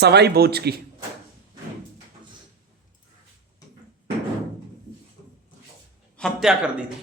सवाई भोज की हत्या कर दी थी।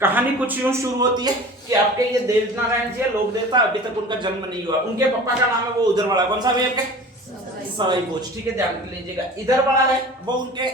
कहानी कुछ यूं शुरू होती है कि आपके ये देव नारायण जी लोक देवता, अभी तक उनका जन्म नहीं हुआ। उनके पापा का नाम है वो उधर वाला, कौन सा भाई आपके? सवाई भोज। ठीक है, ध्यान रख लीजिएगा। इधर वाला है वो उनके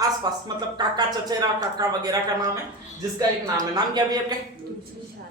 आसपास, मतलब काका चचेरा काका वगैरह का नाम है, जिसका एक नाम है। नाम क्या भी आपके?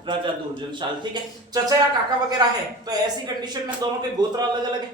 राजा दुर्जनशाल। ठीक है, चचेरा काका वगैरह है, तो ऐसी कंडीशन में दोनों के गोत्र अलग अलग है,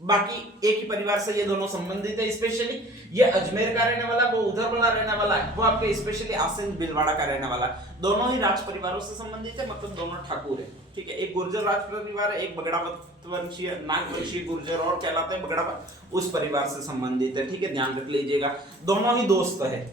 बाकी एक ही परिवार से ये दोनों संबंधित है। स्पेशली ये अजमेर का रहने वाला, वो उधर वाला रहने वाला है, वो आपके स्पेशली आसिन भीलवाड़ा का रहने वाला। दोनों ही राज परिवारों से संबंधित है, मतलब दोनों ठाकुर है। ठीक है, एक गुर्जर राज परिवार है, एक बगड़ावत वंशीय नागवंशीय गुर्जर और कहलाते हैं बगड़ावत, उस परिवार से संबंधित है। ठीक है, ध्यान रख लीजिएगा। दोनों ही दोस्त है।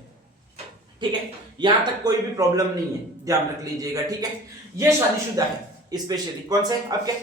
ठीक है, यहां तक कोई भी प्रॉब्लम नहीं है, ध्यान रख लीजिएगा। ठीक है, ये शादीशुदा है। स्पेशली कौन से आपके?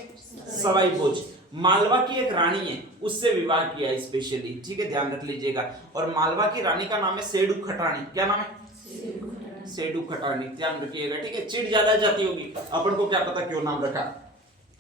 सवाई भोज। मालवा की एक रानी है, उससे विवाह किया है स्पेशली। ठीक है, ध्यान रख लीजिएगा। और मालवा की रानी का नाम है सेडू खटानी। क्या नाम है? सेडू खटानी। ध्यान रखिएगा। ठीक है, चिढ़ ज्यादा जाती होगी, अपन को क्या पता क्यों नाम रखा,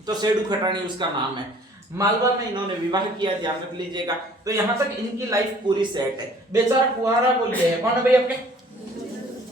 तो सेडू खटानी उसका नाम है। मालवा में इन्होंने विवाह किया, ध्यान रख लीजिएगा। तो यहां तक इनकी लाइफ पूरी सेट है। बेचारा कुआरा बोलिए है, कौन है भाई आपके?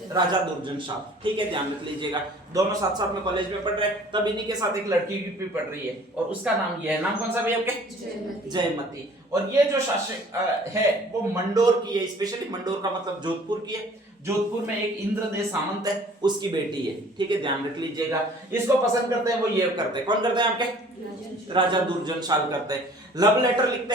राजा दुर्जनशाल। ठीक है, ध्यान रख लीजिएगा। दोनों साथ साथ में कॉलेज में पढ़ रहे हैं, तब इन्हीं के साथ एक लड़की भी पढ़ रही है, और उसका नाम ये है। नाम कौन सा भाई आपके? जयमती। और ये जो शासक है वो मंडोर की है, स्पेशली मंडोर का मतलब जोधपुर की है। जोधपुर में एक इंद्रदेव सामंत है, उसकी बेटी है। ठीक है, ध्यान रख लीजिएगा। इसको पसंद करते हैं, वो ये करते हैं। कौन करते हैं आपके? राजा दुर्जनशाल करते हैं। लव लेटर लिखते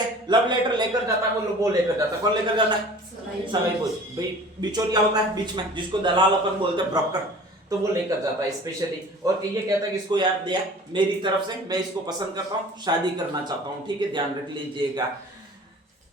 हैं, लव लेटर लेकर जाता है वो लेकर जाता है। कौन लेकर जाता है? सवाई भोज। भाई बिचौलिया होता है बीच में, जिसको दलाल अपन बोलते हैं, ब्रोकर, तो वो लेकर जाता है स्पेशली। और ये कहता है कि इसको यार दिया मेरी तरफ से, मैं इसको पसंद करता हूँ, शादी करना चाहता हूँ। ठीक है, ध्यान रख लीजिएगा।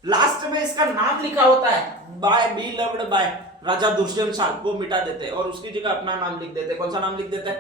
लास्ट में इसका नाम लिखा होता है, बाय बी लव्ड बाय राजा दुर्जनशाल, वो मिटा देते हैं और उसकी जगह अपना नाम लिख देते हैं। कौन सा नाम लिख देते हैं?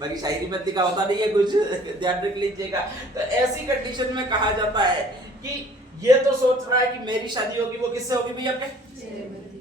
बाकी शायरी में लिखा होता नहीं है कुछ, ध्यान रख लीजिएगा। तो ऐसी कंडीशन में कहा जाता है कि ये तो सोच रहा है कि मेरी शादी होगी, वो किससे होगी भैया आपके?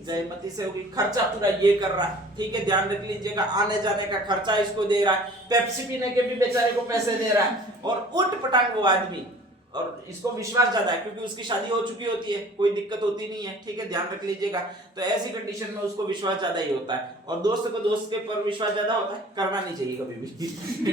जयमती से होगी। खर्चा पूरा ये कर रहा है। ठीक है, ध्यान रख लीजिएगा। आने जाने का खर्चा इसको दे रहा है, पेप्सी पीने के भी बेचारे को पैसे दे रहा है, और उठ पटांग वो आदमी। और इसको विश्वास ज्यादा है क्योंकि उसकी शादी हो चुकी होती है, कोई दिक्कत होती नहीं है। ठीक है, ध्यान रख लीजिएगा। तो ऐसी कंडीशन में उसको विश्वास ज्यादा ही होता है, और दोस्त को दोस्त के पर विश्वास ज्यादा होता है, करना नहीं चाहिए कभी भी।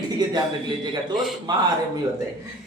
ठीक है, ध्यान रख लीजिएगा। दोस्त महाआर्य भी होते हैं।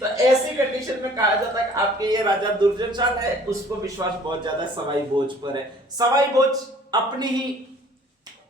तो ऐसी कंडीशन में कहा जाता है कि आपके ये राजा दुर्जनशाल है, उसको विश्वास बहुत ज्यादा सवाई भोज पर है। सवाई भोज अपनी ही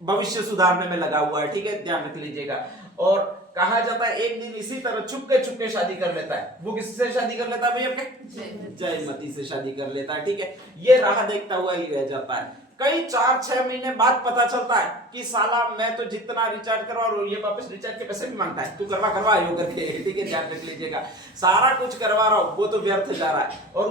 भविष्य सुधारने में लगा हुआ है। ठीक है, ध्यान रख लीजिएगा। और कहा जाता है एक दिन इसी तरह छुपके शादी कर लेता है। वो किससे शादी कर लेता है भाई आपके? जयमती से शादी कर लेता है। ठीक है, ये राह देखता हुआ ही रह जाता है। कई 4-6 महीने बाद पता चलता है कि साला मैं तो जितना रिचार्ज करवा रहा हूं, ये वापस रिचार्ज के पैसे भी मांगता है, तू करवा यो करके। ठीक है, ध्यान रख लीजिएगा। सारा कुछ करवा रहा हूं, वो तो व्यर्थ जा रहा है। और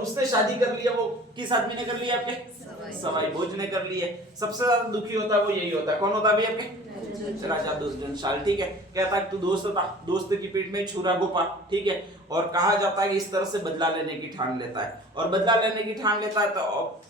उसने शादी कर लिया, वो किस आदमी ने कर लिया आपके? सवाई भोज ने कर लिए। सबसे ज्यादा दुखी होता है वो यही होता है। कौन होता है भाई आपके? राजा दुर्जनशाल। ठीक है, कहता है तू दोस्त था, दोस्त की पीठ में छुरा गोपा। ठीक है, और कहा जाता है कि इस तरह से बदला लेने की ठान लेता है। और बदला लेने की ठान लेता है तो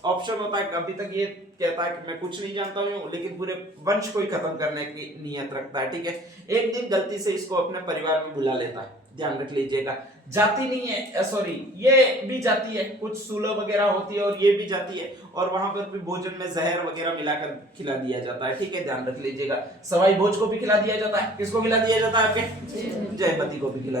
ऑप्शन होता है, अभी तक ये कहता है कि मैं कुछ नहीं जानता हूँ, लेकिन पूरे वंश को ही खत्म करने की नियत रखता है। ठीक है, एक दिन गलती से इसको अपने परिवार में बुला लेता है। ध्यान रख लीजिएगा। जाति नहीं है, सॉरी, ये भी जाती है, कुछ सूलो वगैरह होती है, और ये भी जाती है, और वहां पर भी भोजन में जहर वगैरह मिलाकर खिला दिया जाता है। ठीक है, ध्यान रख लीजिएगा। सवाई भोज को भी खिला दिया जाता है। किसको खिला दिया जाता है आपके? जयमती को भी खिला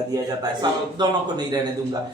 दिया जाता है। दोनों को नहीं रहने दूंगा।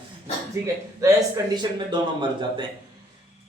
ठीक है, तो इस कंडीशन में दोनों मर जाते हैं।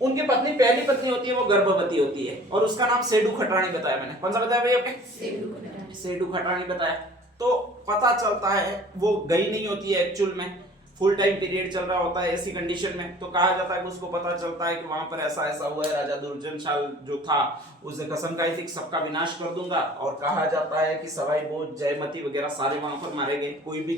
उनकी पत्नी, पहली पत्नी होती है, वो गर्भवती होती है, और उसका नाम सेडू खटानी बताया मैंने। कौन सा बताया भाई आपके? सेडू खटानी बताया। तो पता चलता है वो गई नहीं होती है एक्चुअल में, फुल टाइम पीरियड चल रहा होता है ऐसी कंडीशन में। तो कहा जाता है कि उसको पता चलता है कि वहां पर ऐसा ऐसा हुआ है, राजा दुर्जनशाल जो था उसे कसम खाई थी सबका विनाश कर दूंगा। और कहा जाता है कि सवाई भोज, जयमती वगैरह सारे वहां पर मारे गए, कोई भी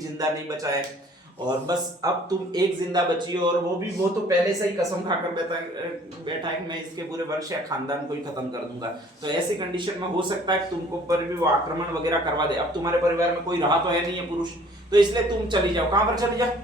जिंदा नहीं बचा है। और बस अब तुम एक जिंदा बची हो, और वो तो पहले से ही कसम खाकर बैठा है कि मैं इसके पूरे वंश या खानदान को ही खत्म कर दूंगा। तो ऐसी कंडीशन में हो सकता है कि तुमको पर भी वो आक्रमण वगैरह करवा दे। अब तुम्हारे परिवार में कोई रहा तो है नहीं है पुरुष, तो इसलिए तुम चली जाओ। कहां पर चली जाओ?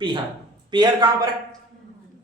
पीहर। पीहर कहां पर है?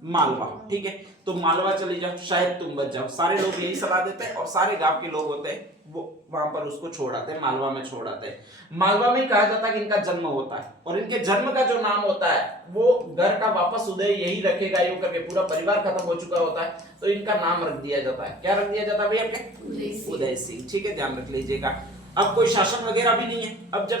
मालवा, ठीक है। तो मालवा चली जाओ, शायद तुम बच जाओ। सारे लोग यही सलाह देते हैं और सारे गांव के लोग होते हैं वो वहां पर उसको छोड़ आते हैं, मालवा में छोड़ आते हैं। मालवा में कहा जाता है कि इनका जन्म होता है और इनके जन्म का जो नाम होता है वो घर का वापस उदय यही रखेगा, यूं करके पूरा परिवार खत्म हो चुका होता है तो इनका नाम रख दिया जाता है। क्या रख दिया जाता है भैया आपके? उदय सिंह, ठीक है, ध्यान रख लीजिएगा। अब कोई शासन वगैरह भी नहीं है। अब जब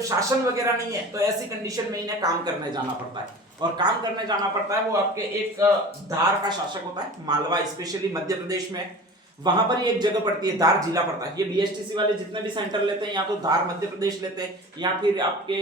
शासन वगैरह नहीं है तो ऐसी कंडीशन में इन्हें काम करने जाना पड़ता है और काम करने जाना पड़ता है वो आपके एक धार का शासक होता है, मालवा स्पेशली मध्य प्रदेश में, वहां पर एक जगह पड़ती है, धार जिला पड़ता है। ये बीएसटीसी वाले जितने भी सेंटर लेते हैं या तो धार मध्य प्रदेश लेते हैं या फिर आपके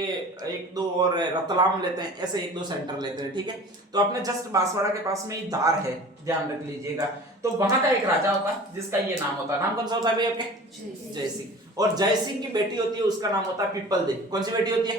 एक दो और रतलाम लेते हैं, ऐसे एक दो सेंटर लेते हैं, ठीक है। तो अपने जस्ट बांसवाड़ा के पास में ही धार है, ध्यान रख लीजिएगा। तो वहां का एक राजा होता है जिसका ये नाम होता है, नाम कौन सा होता है भैया आपके? जय सिंह। और जय सिंह की बेटी होती है, उसका नाम होता है पीपल दे। कौन सी बेटी होती है?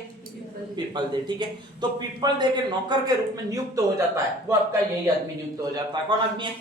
पीपल दे, ठीक है। तो पीपल दे के नौकर के रूप में नियुक्त हो जाता है वो आपका यही आदमी नियुक्त हो जाता है। कौन आदमी है?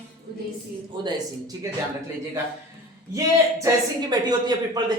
उदय सिंह, ठीक है, ध्यान रख लीजिएगा। ये जय सिंह की बेटी होती है पीपल दे।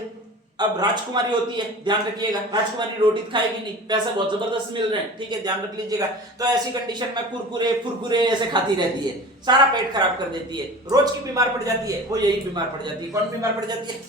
अब राजकुमारी होती है, ध्यान रखिएगा, राजकुमारी रोटी खाएगी नहीं, पैसे बहुत जबरदस्त मिल रहे हैं, ठीक है, ध्यान रख लीजिएगा। तो ऐसी कंडीशन में कुरकुरे फुरकुरे ऐसे खाती रहती है, सारा पेट खराब कर देती है, रोज की बीमार पड़ जाती है, वो यही बीमार पड़ जाती है। कौन बीमार पड़ जाती है?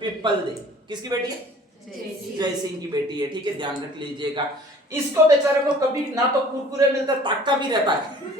People they. किसकी बेटी है? जय सिंह की बेटी है, ठीक है, ध्यान रख लीजिएगा। इसको बेचारे को कभी ना तो कुरकुरे मिलता, ताकता भी रहता है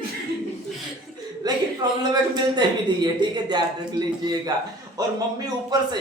लेकिन प्रॉब्लम है कि मिलते भी नहीं है, ठीक है, ध्यान रख लीजिएगा। और मम्मी ऊपर से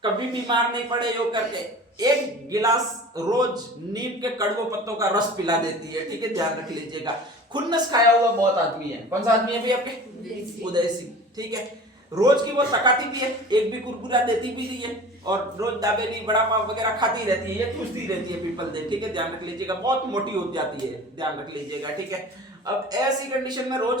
कभी बीमार नहीं पड़े यो करके एक गिलास रोज नीम के कड़वों पत्तों का रस पिला देती है, ठीक है, ध्यान रख लीजिएगा। खुन्नस खाया हुआ बहुत आदमी है। कौन सा आदमी है भी आपके? उदय सिंह, ठीक है। रोज की वो तकाती भी है, एक भी कुरकुरा देती भी नहीं है और रोज दाबेली बड़ा पाव वगैरह खाती रहती है, ये चूसती रहती है पीपल दे, ठीक है, ध्यान रख लीजिएगा। बहुत मोटी हो जाती है, ध्यान रख लीजिएगा, ठीक है। अब ऐसी कंडीशन में रोज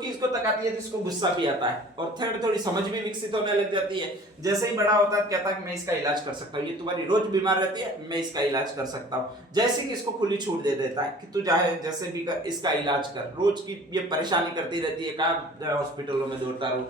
की इसको तकाती है तो इसको गुस्सा भी आता है और थोड़ी समझ भी विकसित होने लग जाती है। जैसे ही बड़ा होता है कहता है कि मैं इसका इलाज कर सकता हूँ, ये तुम्हारी रोज बीमार रहती है, मैं इसका इलाज कर सकता हूँ। जैसे कि इसको खुली छूट दे देता है कि तू चाहे जैसे भी कर, इसका इलाज कर, रोज की ये परेशानी करती रहती है, कहाँ हॉस्पिटलों में दौड़ता रहूं।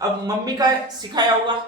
अब मम्मी का सिखाया हुआ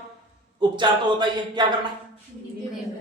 उपचार तो होता ही है, क्या करना?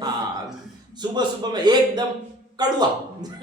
हाँ, सुबह सुबह में एकदम कड़वा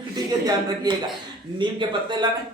ठीक है, ध्यान रखिएगा, नीम के पत्ते लाने,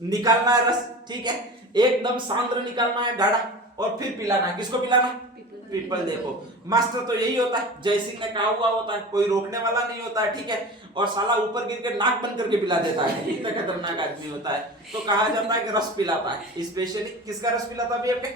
निकालना है रस, ठीक है, एकदम सांद्र निकालना है गाढ़ा और फिर पिलाना है। किसको पिलाना? पीपल देखो। मास्टर तो यही होता है, जय सिंह ने कहा हुआ होता है, कोई रोकने वाला नहीं होता है, ठीक है। और साला ऊपर गिर के नाक बंद करके पिला देता है, इतना खतरनाक आदमी होता है। तो कहा जाता है कि रस पिलाता है, स्पेशली किसका रस पिलाता है आपके?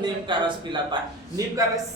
नीम का रस पिलाता है। नीम का रस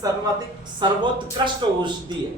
सर्वोत्कृष्ट औषधि है,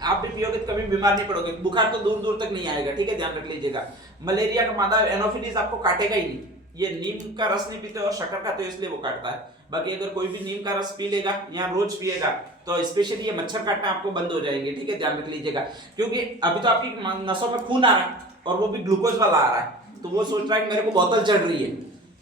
आप भी पियोगे तो कभी बीमार नहीं पड़ोगे, बुखार तो दूर दूर तक नहीं आएगा, ठीक है, ध्यान रख लीजिएगा। मलेरिया का मादा एनोफिलीज आपको काटेगा ही नहीं, ये नीम का रस नहीं पीते और शक्कर खाते हो इसलिए वो काटता है। बाकी अगर कोई भी नीम का रस पी लेगा या रोज पिएगा तो स्पेशली ये मच्छर काटना आपको बंद हो जाएंगे, ठीक है, ध्यान रख लीजिएगा। क्योंकि अभी तो आपकी नसों में खून आ रहा है और वो भी ग्लूकोज वाला आ रहा है, तो वो सोच रहा है कि मेरे को बोतल चढ़ रही है,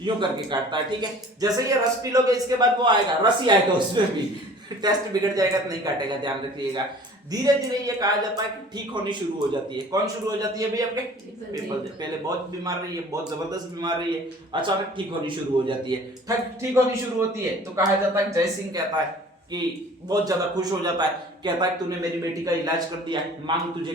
यूं करके काटता है, ठीक है। जैसे ये रस पी लोगे इसके बाद वो आएगा, रस ही आएगा उसमें भी टेस्ट बिगड़ जाएगा तो नहीं काटेगा, ध्यान रखिएगा। धीरे धीरे ये कहा जाता है कि ठीक होनी शुरू हो जाती है। कौन शुरू हो जाती है भाई आपके? People they. पहले बहुत बीमार रही है, बहुत जबरदस्त बीमार रही है, अचानक ठीक होनी शुरू हो जाती है। ठीक होनी शुरू होती है तो कहा जाता है, जय सिंह कहता है कि बहुत ज्यादा खुश हो जाता है, कहता है कि तूने मेरी बेटी का इलाज कर दिया, मांग तुझे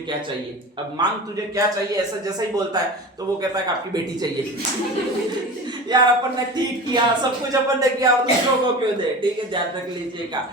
क्या चाहिए। अब मांग तुझे क्या चाहिए ऐसा जैसा ही बोलता है तो वो कहता है कि आपकी बेटी चाहिए यार अपन ने ठीक किया, सब कुछ अपन ने किया और दूसरों को क्यों दे, ठीक है, ध्यान रख लीजिएगा।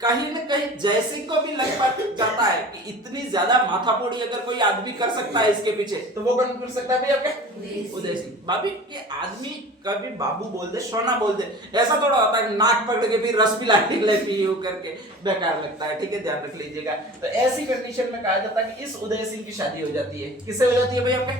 कहीं न कहीं जय सिंह को भी लग जाता है कि इतनी ज्यादा माथापोड़ी अगर कोई आदमी कर सकता है इसके पीछे तो वो कौन कर सकता है भाई आपके? उदय सिंह। भाभी ये आदमी कभी बाबू बोल दे, सोना बोल दे, ऐसा थोड़ा होता है नाक पकड़ के फिर रस पिलाने के लिए पीयू करके बेकार लगता है, ठीक है, ध्यान रख लीजिएगा। तो ऐसी कंडीशन में कहा जाता है कि इस उदय सिंह की शादी हो जाती है। किससे हो जाती है भाई आपके?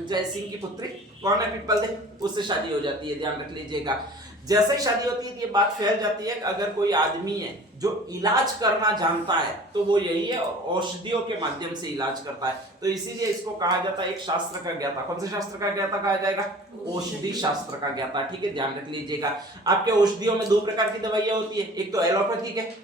जय सिंह की पुत्री कौन है? पीपल दे, उससे शादी हो जाती है, ध्यान रख लीजिएगा। जैसे ही शादी होती है ये बात फैल जाती है कि अगर कोई आदमी है जो इलाज करना जानता है तो वो यही है, औषधियों के माध्यम से इलाज करता है। तो इसीलिए इसको कहा जाता है एक शास्त्र का ज्ञाता। कौन से शास्त्र का ज्ञाता कहा जाएगा? औषधि शास्त्र का ज्ञाता, ठीक है, ध्यान रख लीजिएगा। आपके औषधियों में दो प्रकार की दवाइयां होती है, एक तो एलोपैथिक है,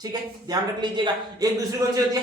ठीक है, ध्यान रख लीजिएगा। एक दूसरी कौन सी होती है?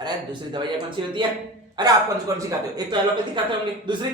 अरे दूसरी दवाइयां कौन सी होती है? अरे आप कौन सी खाते हो? एक तो एलोपैथिक खाते होंगे, दूसरी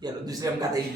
चलो दूसरे हम खाते ही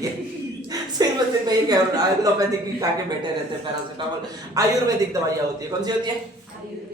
सिर्फ एलोपैथिक खा के बैठे रहते हैं, पैरासिटामोल। आयुर्वेदिक दवाइयां होती है, कौन सी होती है?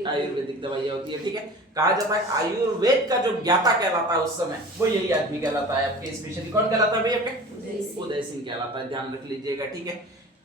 आयुर्वेदिक दवाइयाँ होती है, ठीक है। कहा जाता है आयुर्वेद का जो ज्ञाता कहलाता है उस समय वो यही आदमी कहलाता है आपके, स्पेशली कौन कहलाता है भाई आपके, उदय सिंह कहलाता है, ध्यान रख लीजिएगा, ठीक है।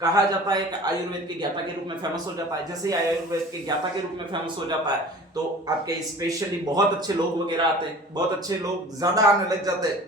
कहा जाता है कि आयुर्वेद के ज्ञाता के रूप में फेमस हो जाता है। जैसे ही आयुर्वेद के ज्ञाता के रूप में फेमस हो जाता है तो आपके स्पेशली बहुत अच्छे लोग वगैरह आते हैं, बहुत अच्छे लोग ज्यादा आने लग जाते हैं,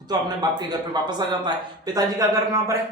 तो अपने बाप के घर पे वापस आ जाता है। पिताजी का घर कहां पर है,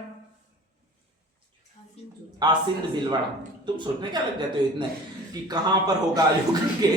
आसिंद भीलवाड़ा। तुम सोचने क्या लग जाते हो इतने कि कहां पर होगा आयोग के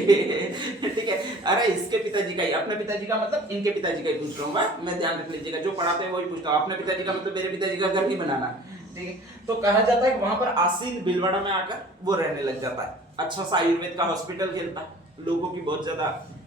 ठीक है। अरे इसके पिताजी का ही, अपने पिताजी का मतलब इनके पिताजी का ही पूछ रहा हूँ मैं, ध्यान रख लीजिएगा, जो पढ़ाते हैं वही पूछता हूँ। अपने पिताजी का मतलब मेरे पिताजी का घर नहीं बनाना, ठीक है। तो कहा जाता है कि वहां पर आसिंद भीलवाड़ा में आकर वो रहने लग जाता है। अच्छा सा आयुर्वेद का हॉस्पिटल खेलता है, लोगों की बहुत ज्यादा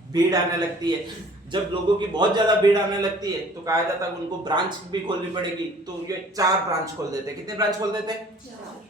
भीड़ आने लगती है। जब लोगों की बहुत ज्यादा भीड़ आने लगती है तो कहा जाता है उनको ब्रांच भी खोलनी पड़ेगी, तो ये 4 ब्रांच खोल देते हैं। कितने ब्रांच खोल देते हैं,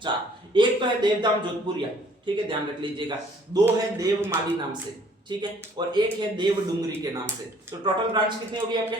4। एक तो है देवधाम जोधपुरिया, ठीक है, ध्यान रख लीजिएगा। 2 है देवमाली नाम से, ठीक है, और एक है देव डुंगरी के नाम से। तो टोटल ब्रांच कितनी होगी आपके,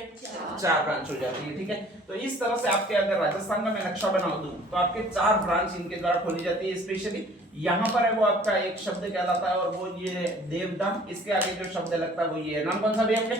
4 ब्रांच हो जाती है, ठीक है। तो इस तरह से आपके अगर राजस्थान का मैं नक्शा बना दूं तो आपके 4 ब्रांच इनके द्वारा खोली जाती है। स्पेशली यहाँ पर है वो आपका एक शब्द कहलाता है और वो ये है देवधाम। इसके आगे जो शब्द लगता है वो ये है, नाम कौन सा भी आपके,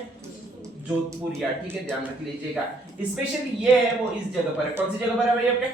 जोधपुरिया, ठीक है, ध्यान रख लीजिएगा। स्पेशली ये है वो इस जगह पर है, कौन सी जगह पर है भाई आपके,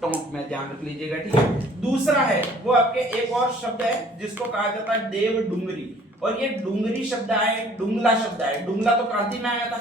टोंक में, ध्यान रख लीजिएगा, ठीक है। दूसरा है वो आपके एक और शब्द है जिसको कहा जाता है देव डुंगरी, और ये डुंगरी शब्द आए, डुंगला शब्द आए। डुंगला तो क्रांति में आया था,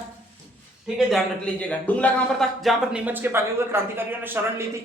ठीक है, ध्यान रख लीजिएगा। डुंगला कहां पर था, जहां पर नीमच के भागे हुए क्रांतिकारियों ने शरण ली थी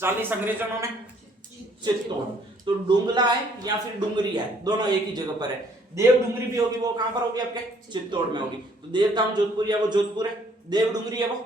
40 अंग्रेजों ने, चित्तौड़। तो डुंगला है या फिर डुंगरी है, दोनों एक ही जगह पर है। देव डुंगरी भी होगी, वो कहां पर होगी आपके, चित्तौड़ में होगी। तो देवधाम जोधपुरिया वो जोधपुर है, देव डुंगरी है वो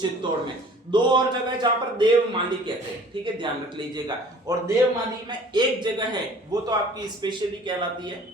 चित्तौड़ में। 2 और जगह है जहां पर देवमाली कहते हैं, ठीक है, ध्यान रख लीजिएगा। और देवमाली में एक जगह है वो तो आपकी स्पेशली कहलाती है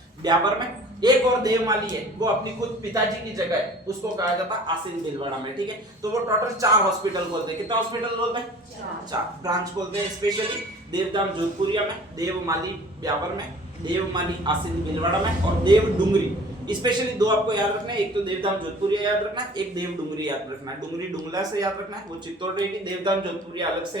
ब्यावर में। एक और देवमाली है वो अपनी खुद पिताजी की जगह है, उसको कहा जाता है आसिंद भीलवाड़ा में, ठीक है। तो वो टोटल 4 हॉस्पिटल खोलते हैं। कितना हॉस्पिटल खोलते हैं, 4 ब्रांच खोलते हैं। स्पेशली देवधाम जोधपुरिया में, देवमाली ब्यावर में, देवमाली आसिंद भीलवाड़ा में और देव डुंगरी। स्पेशली 2 आपको याद रखना है, एक तो देवधाम जोधपुरिया याद रखना है, एक देव डुंगरी याद रखना है। डुंगरी डुंगला से याद रखना है, वो चित्तौड़ रहेगी। देवधाम जोधपुरिया अलग से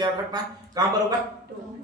याद रखना है, कहां पर होगा,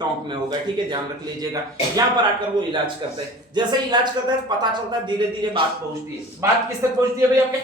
टोंक में होगा, ठीक है, ध्यान रख लीजिएगा। यहाँ पर आकर वो इलाज करते हैं। जैसे इलाज करते हैं पता चलता है धीरे धीरे बात पहुंचती है। बात किस तक पहुंचती है भाई आपके,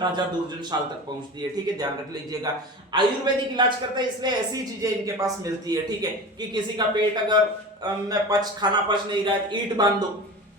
राजा दुर्जनशाल तक पहुंचती है, ठीक है, ध्यान रख लीजिएगा। आयुर्वेदिक इलाज करते हैं इसलिए ऐसी चीजें इनके पास मिलती है, ठीक है, कि किसी का पेट अगर में खाना पच नहीं रहा है, ईंट बांध दो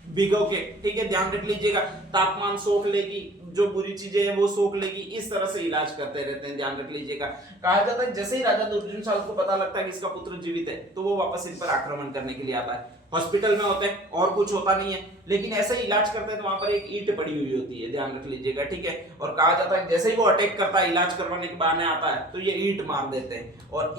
भिगो के, ठीक है, ध्यान रख लीजिएगा। तापमान सोख लेगी, जो बुरी चीजें हैं वो सोख लेगी, इस तरह से इलाज करते रहते हैं, ध्यान रख लीजिएगा। कहा जाता है जैसे ही राजा दुर्जनशाल को पता लगता है कि इसका पुत्र जीवित है तो वो वापस इन पर आक्रमण करने के लिए आता है। हॉस्पिटल में होते हैं और कुछ होता नहीं है, लेकिन ऐसे ही इलाज करते हैं तो वहां पर एक ईंट पड़ी हुई होती है, ध्यान रख लीजिएगा, ठीक है। और कहा जाता है जैसे ही वो अटैक करता है, इलाज करवाने के बहाने आता है तो ये ईंट मार देते हैं, और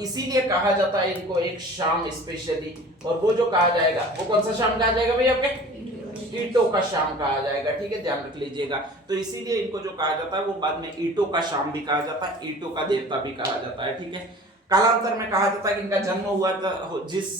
इसीलिए कहा जाता है इनको एक शाम स्पेशली। और वो जो कहा जाएगा वो कौन सा शाम कहा जाएगा भाई आपके, ईंटों का शाम कहा जाएगा, ठीक है, ध्यान रख लीजिएगा। तो इसीलिए इनको जो कहा जाता है वो बाद में ईंटों का शाम भी कहा जाता है, ईंटों का देवता भी कहा जाता है, ठीक है। कालांतर में कहा जाता है कि इनका जन्म हुआ था जिस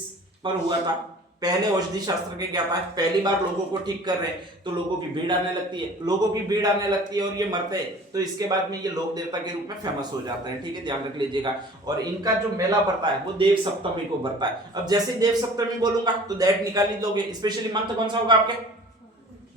पर हुआ था, पहले औषधि शास्त्र के ज्ञाता है, पहली बार लोगों को ठीक कर रहे हैं तो लोगों की भीड़ आने लगती है, लोगों की भीड़ आने लगती है और ये मरते हैं, तो इसके बाद में ये लोक देवता के रूप में फेमस हो जाते हैं, ठीक है, ध्यान रख लीजिएगा। और इनका जो मेला पड़ता है वो देव सप्तमी को पड़ता है। अब जैसे देव सप्तमी बोलूंगा तो दैट निकाल ही दोगे। स्पेशली मंथ कौन सा होगा आपके,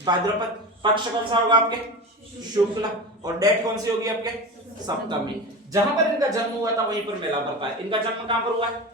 भाद्रपद। पक्ष कौन सा होगा आपके, शुक्ल। और डेट कौन सी होगी आपके, सप्तमी। जहां पर इनका जन्म हुआ था वहीं पर मेला पड़ता है। इनका जन्म कहां पर हुआ है,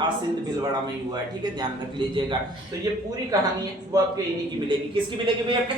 आसिंद भीलवाड़ा में ही हुआ है, ठीक है, ध्यान रख लीजिएगा। तो ये पूरी कहानी है वो आपके इन्हीं की मिलेगी। किसकी मिलेगी भाई आपके,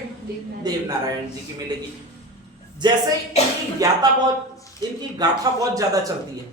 देवनारायण जी की मिलेगी। जैसे इनकी गाथा बहुत ज्यादा चलती है।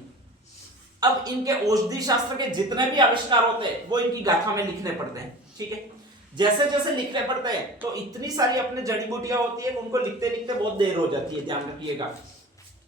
अब इनके औषधि शास्त्र के जितने भी आविष्कार होते हैं वो इनकी गाथा में लिखने पड़ते हैं, ठीक है। जैसे जैसे लिखने पड़ते हैं तो इतनी सारी अपने जड़ी बूटियां होती है उनको लिखते लिखते बहुत देर हो जाती है, ध्यान रखिएगा।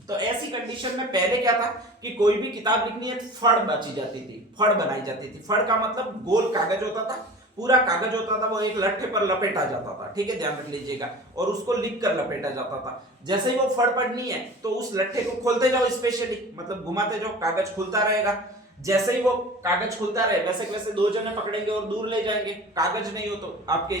तो ऐसी कंडीशन में पहले क्या था कि कोई भी किताब लिखनी है फड़ बची जाती थी, फड़ बनाई जाती थी। फड़ का मतलब गोल कागज होता था, पूरा कागज होता था, वो एक लट्ठे पर लपेटा जाता था, ठीक है, ध्यान रख लीजिएगा, और उसको लिख कर लपेटा जाता था। जैसे ही वो फड़ पड़नी है तो उस लट्ठे को खोलते जाओ, स्पेशली मतलब घुमाते जाओ, कागज खुलता रहेगा। जैसे ही वो कागज खुलता रहे वैसे वैसे 2 जने पकड़ेंगे और दूर ले जाएंगे। कागज नहीं हो तो आपके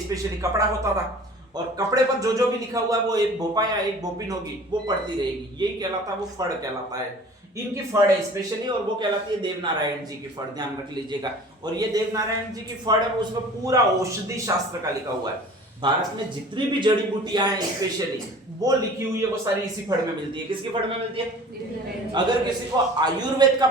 स्पेशली कपड़ा होता था, और कपड़े पर जो जो भी लिखा हुआ है वो एक भोपा या एक बोपिन होगी, वो पढ़ती रहेगी, यही कहलाता है, वो फड़ कहलाता है। इनकी फड़ है स्पेशली, और वो कहलाती है देवनारायण जी की फड़, ध्यान रख लीजिएगा। और ये देवनारायण जी की फड़ है, उसमें पूरा औषधि शास्त्र का लिखा हुआ है। भारत में जितनी भी जड़ी बूटियां हैं स्पेशली वो लिखी हुई है, वो सारी इसी फड़ में मिलती है। किसकी फड़ में मिलती है? अगर किसी को आयुर्वेद का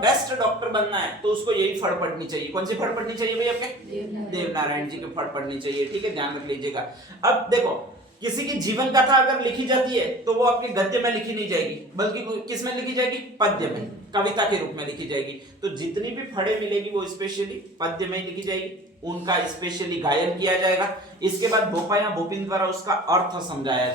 बेस्ट डॉक्टर बनना है तो उसको यही फड़ पढ़नी चाहिए। कौन सी फड़ पढ़नी चाहिए भाई? आपके देवनारायण जी की फड़ पढ़नी चाहिए, ठीक है, ध्यान रख लीजिएगा। अब देखो, किसी की जीवन कथा अगर लिखी जाती है तो वो आपके गद्य में लिखी नहीं जाएगी, बल्कि किस में लिखी जाएगी? पद्य में, कविता के रूप में लिखी जाएगी। तो जितनी भी फड़े मिलेगी वो स्पेशली पद्य में ही लिखी जाएगी, उनका स्पेशली गायन किया जाएगा। इसके बाद भोपा या भोपिन द्वारा उसका अर्थ समझाया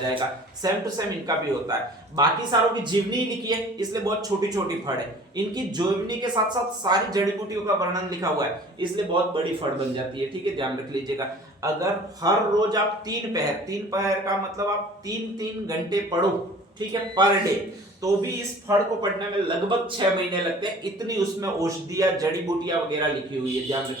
जाएगा। सेम टू सेम इनका भी होता है। बाकी सारों की जीवनी लिखी है, इसलिए बहुत छोटी छोटी फड़ है। इनकी जीवनी के साथ साथ सारी जड़ी बूटियों का वर्णन लिखा हुआ है, इसलिए बहुत बड़ी फड़ बन जाती है, ठीक है, ध्यान रख लीजिएगा। अगर हर रोज आप 3 पहर का मतलब आप 3-3 घंटे पढ़ो, ठीक है, पर डे, तो भी इस फड़ को पढ़ने में लगभग 6 महीने लगते हैं। इतनी उसमें औषधियां, जड़ी बूटियां वगैरह लिखी हुई है, ध्यान रख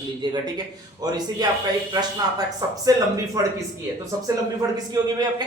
लीजिएगा, ठीक है। और इसीलिए आपका एक प्रश्न आता है सबसे लंबी फड़ किसकी है? तो सबसे लंबी फड़ किसकी होगी भाई? आपके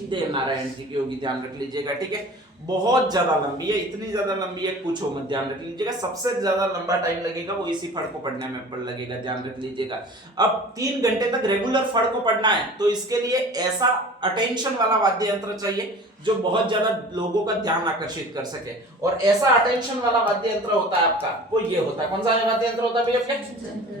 देवनारायण जी की होगी, ध्यान रख लीजिएगा, ठीक है। बहुत ज्यादा लंबी है, इतनी ज्यादा लंबी है पूछो मत, ध्यान रख लीजिएगा। सबसे ज्यादा लंबा टाइम लगेगा वो इसी फड़ को पढ़ने में लगेगा, ध्यान रख लीजिएगा। अब 3 घंटे तक रेगुलर फड़ को पढ़ना है तो इसके लिए ऐसा अटेंशन वाला वाद्य यंत्र चाहिए जो बहुत ज्यादा लोगों का ध्यान आकर्षित कर सके। और ऐसा अटेंशन वाला वाद्य यंत्र होता है आपका, वो ये होता है। कौन सा वाद्य यंत्र होता है भैया?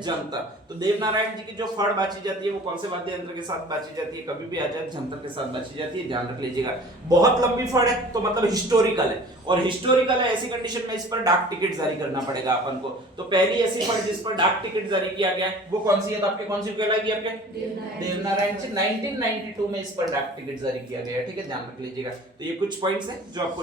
जंतर। तो देवनारायण जी की जो फड़ बाची जाती है वो कौन से वाद्य यंत्र के साथ बाची जाती है? कभी भी आ जाए, जंतर के साथ बाची जाती है, ध्यान रख लीजिएगा। बहुत लंबी फड़ है तो मतलब हिस्टोरिकल है, और हिस्टोरिकल है ऐसी कंडीशन में इस पर डाक टिकट जारी करना पड़ेगा अपन को। तो पहली ऐसी फड़ जिस पर डाक टिकट जारी किया गया है वो कौन सी है? तो आपके कौन सी कहलाएगी? आपके देवनारायण जी। 1992 में इस पर डाक टिकट जारी किया गया है, ठीक है, ध्यान रख लीजिएगा। तो ये कुछ पॉइंट्स हैं जो आपको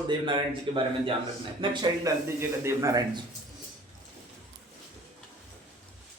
देवनारायण जी के बारे में ध्यान रखना है। नेक्स्ट स्लाइड डाल दीजिएगा देवनारायण जी।